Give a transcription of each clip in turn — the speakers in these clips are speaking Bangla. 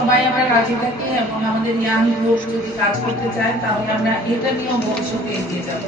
সবাই আমরা রাজি থাকি এবং আমাদের ইয়াং গ্রুপ যদি কাজ করতে চায় তাহলে আমরা এটা নিয়েও ভবিষ্যতে এগিয়ে যাব।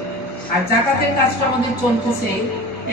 আর জাকাতের কাজটা আমাদের চলতেছে,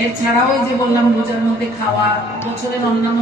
এছাড়াও যে বললাম রোজার মধ্যে খাওয়া, বছরের অন্যান্য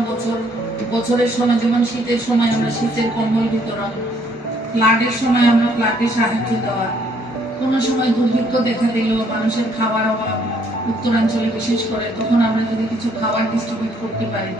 বছরের সময় যেমন শীতের সময় আমরা শীতের কম্বল বিতরণ, ফ্লাডের সময় আমরা ফ্লাডে সাহায্য দেওয়া, কোনো সময় দুর্ভিক্ষ দেখা দিল, মানুষের খাবার অভাব উত্তরাঞ্চলে বিশেষ করে, তখন আমরা যদি কিছু খাবার ডিস্ট্রিবিউট করতে পারি,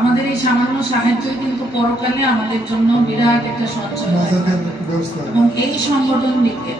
আমাদের এই সামান্য সাহায্যই কিন্তু পরকালে আমাদের জন্য বিরাট একটা সঞ্চয়, এবং এই সংগঠন দিকে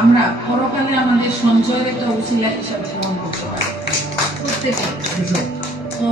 আমরা পরকালে আমাদের সঞ্চয়ের একটা উসিলা হিসাবে গ্রহণ করতে পারি প্রত্যেকে। তো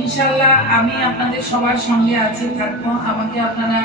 ইনশাল্লাহ আমি আপনাদের সবার সঙ্গে আছি, থাকবো। আমাকে আপনারা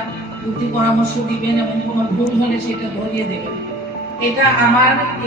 বুদ্ধি পরামর্শ দিবেন এবং কোনো ভুল হলে সেটা ধরিয়ে দেবেন।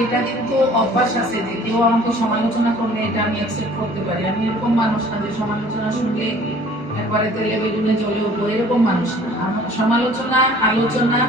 এটা কিন্তু অভ্যাস আছে যে কেউ আমাকে সমালোচনা করলে এটা আমি অ্যাকসেপ্ট করতে পারি। আমি এরকম মানুষ না যে সমালোচনা শুনলে একবারে তেলে বেগুনে জ্বলে উঠবো, এরকম মানুষ না। আমার সমালোচনা, আলোচনা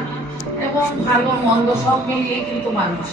এবং ভালো মন্দ সব মিলিয়ে কিন্তু মানুষ।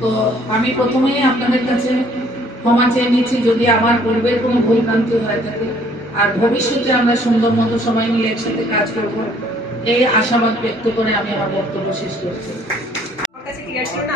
তো আমি প্রথমেই আপনাদের কাছে ক্ষমা চেয়ে নিচ্ছি যদি আমার পূর্বের কোনো ভুল ভ্রান্তি হয়ে থাকে, আর ভবিষ্যতে আমরা সুন্দর মতো সবাই মিলে একসাথে কাজ করব, এই আশাবাদ ব্যক্ত করে আমি আমার বক্তব্য শেষ করছি।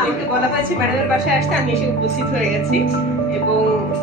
আমাকে বলা হয়েছে ম্যাডামের বাসায় আসতে, আমি এসে উপস্থিত হয়ে গেছি এবং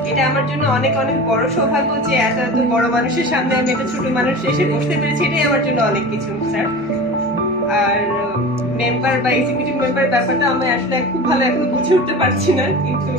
এটা আমার জন্য অনেক অনেক বড় সৌভাগ্য যে এত এত বড় মানুষের সামনে আমি একটা ছোট মানুষ এসে বসতে পেরেছি, এটাই আমার জন্য অনেক কিছু স্যার। আর মেম্বার বা এক্সিকিউটিভ মেম্বার ব্যাপারটা আমি আসলে খুব ভালো এখনো বুঝে উঠতে পারছি না, কিন্তু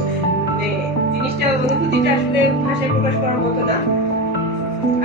জিনিসটা অনুভূতিটা আসলে ভাষায় প্রকাশ করার মতো না।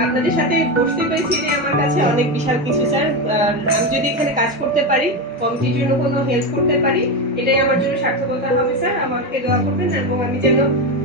আপনাদের সাথে বসতে পেরেছি এটাই আমার কাছে অনেক বিশাল কিছু স্যার। আমি যদি এখানে কাজ করতে পারি, কমিটির জন্য কোনো হেল্প করতে পারি, এটাই আমার জন্য সার্থকতা হবে স্যার। আমাকে দোয়া করবেন এবং আমি যেন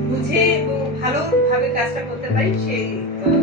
বুঝে এবং ভালোভাবে কাজটা করতে পারি, সেই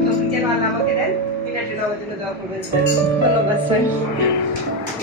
তৌফিক যেন আল্লাহ আমাকে দেন, এটার জন্য আমার জন্য দোয়া করবেন স্যার। ধন্যবাদ স্যার।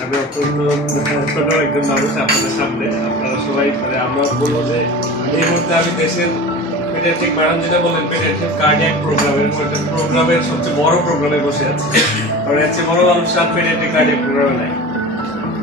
আমি অত্যন্ত ছোট একজন মানুষ আপনাদের সামনে, আপনারা সবাই আমরা বলবো যে এই মুহূর্তে আমি দেশের পেডিয়াট্রিক ম্যাডাম যেটা বলেন পেডিয়াট্রিক কার্ডিয়াক প্রোগ্রামের সবচেয়ে বড় প্রোগ্রামে বসে আছে, কারণ এর চেয়ে বড় মানুষ আর পেডিয়াট্রিক কার্ডিয়াক প্রোগ্রামে নাই।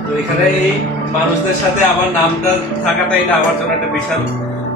তো এখানে এই মানুষদের সাথে আমার নামটা থাকাটা এটা আমার জন্য একটা বিশাল,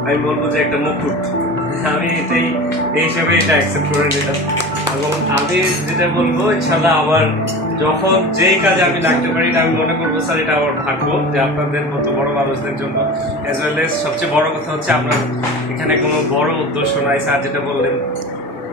আমি বলবো যে একটা মুকুট। আমি এই হিসেবে এটা অ্যাকসেপ্ট করে নিলাম এবং আমি যেটা বলবো ইনশাল্লাহ আবার যখন যেই কাজে আমি লাগতে পারি আমি মনে করবো স্যার এটা আমার ভাগ্য যে আপনাদের মতো বড় মানুষদের জন্য অ্যাজ ওয়েল এজ সবচেয়ে বড় কথা হচ্ছে আমরা এখানে কোনো বড় উদ্দেশ্য নাই। স্যার যেটা বললেন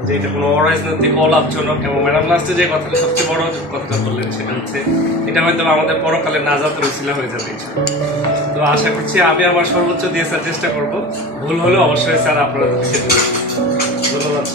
যে এটা কোনো অরাজনৈতিক অলাভজনক, এবং ম্যাডাম লাস্টে যে কথাটা সবচেয়ে বড় কথাটা বললেন সেটা হচ্ছে এটা হয়তো আমাদের পরকালে নাজাতের উসিলা হয়ে যাবে। তো আশা করছি আমি আমার সর্বোচ্চ দিয়ে স্যার চেষ্টা করবো, ভুল হলে অবশ্যই স্যার আপনারা ধন্যবাদ।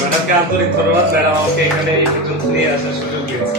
ম্যাডামকে আন্তরিক ধন্যবাদ, ম্যাডাম আমাকে এখানে এই পর্যন্ত নিয়ে আসার সুযোগ দিয়েছে।